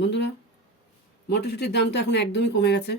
বন্ধুরা, মটরশুঁটির দাম তো এখন একদমই কমে গেছে।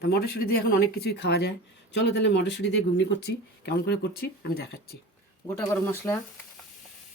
তা মটরশুঁটি দিয়ে এখন অনেক কিছুই খাওয়া যায়। চলো তাহলে মটরশুঁটি দিয়ে ঘুগনি করছি, কেমন করে করছি আমি দেখাচ্ছি। গোটা গরম মশলা,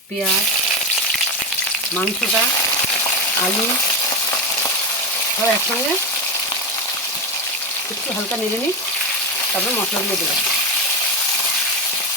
পেঁয়াজ, মাংসটা, আলু সব একসঙ্গে একটু হালকা নেড়ে নিই, তারপরে মশলাগুলো দেবো।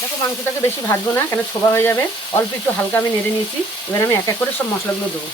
দেখো, মাংসটাকে বেশি ভাজবো না, কেন ছোবা হয়ে যাবে। অল্প একটু হালকা আমি নেড়ে নিয়েছি। এবার আমি এক এক করে সব মশলাগুলো দেবো।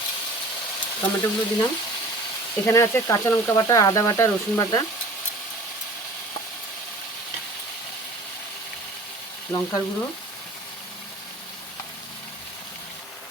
টমেটোগুলো দিলাম, এখানে আছে কাঁচা লঙ্কা বাটা, আদা বাটা, রসুন বাটা, লঙ্কার গুঁড়ো,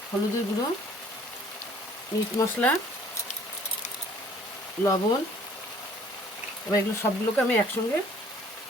হলুদের গুঁড়ো, মিট মশলা, লবণ। এবার এগুলো সবগুলোকে আমি একসঙ্গে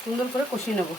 সুন্দর করে কষিয়ে নেব।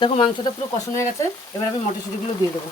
দেখো, মাংসটা পুরো কষানো হয়ে গেছে। এবার আমি মটরশুঁটিগুলো দিয়ে দেবো,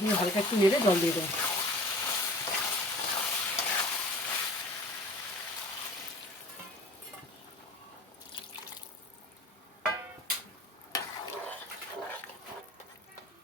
দিয়ে হালকা একটু নেড়ে জল দিয়ে দেবো।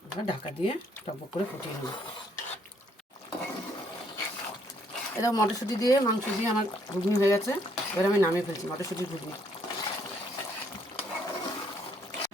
এবার ঢাকা দিয়ে টকবক করে ফুটিয়ে নেব। এটা মটরশুঁটি দিয়ে মাংস দিয়ে আমার ঘুগনি হয়ে গেছে। এবার আমি নামিয়ে ফেলছি মটরশুঁটির ঘুগনি।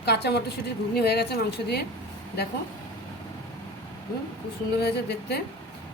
কাঁচা মটরশুঁটির ঘুগনি হয়ে গেছে মাংস দিয়ে। দেখো, খুব সুন্দর হয়েছে দেখতে।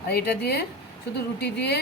আর এটা দিয়ে শুধু রুটি দিয়ে,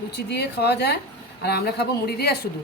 লুচি দিয়ে খাওয়া যায়। আর আমরা খাবো মুড়ি দিয়ে আর শুধু।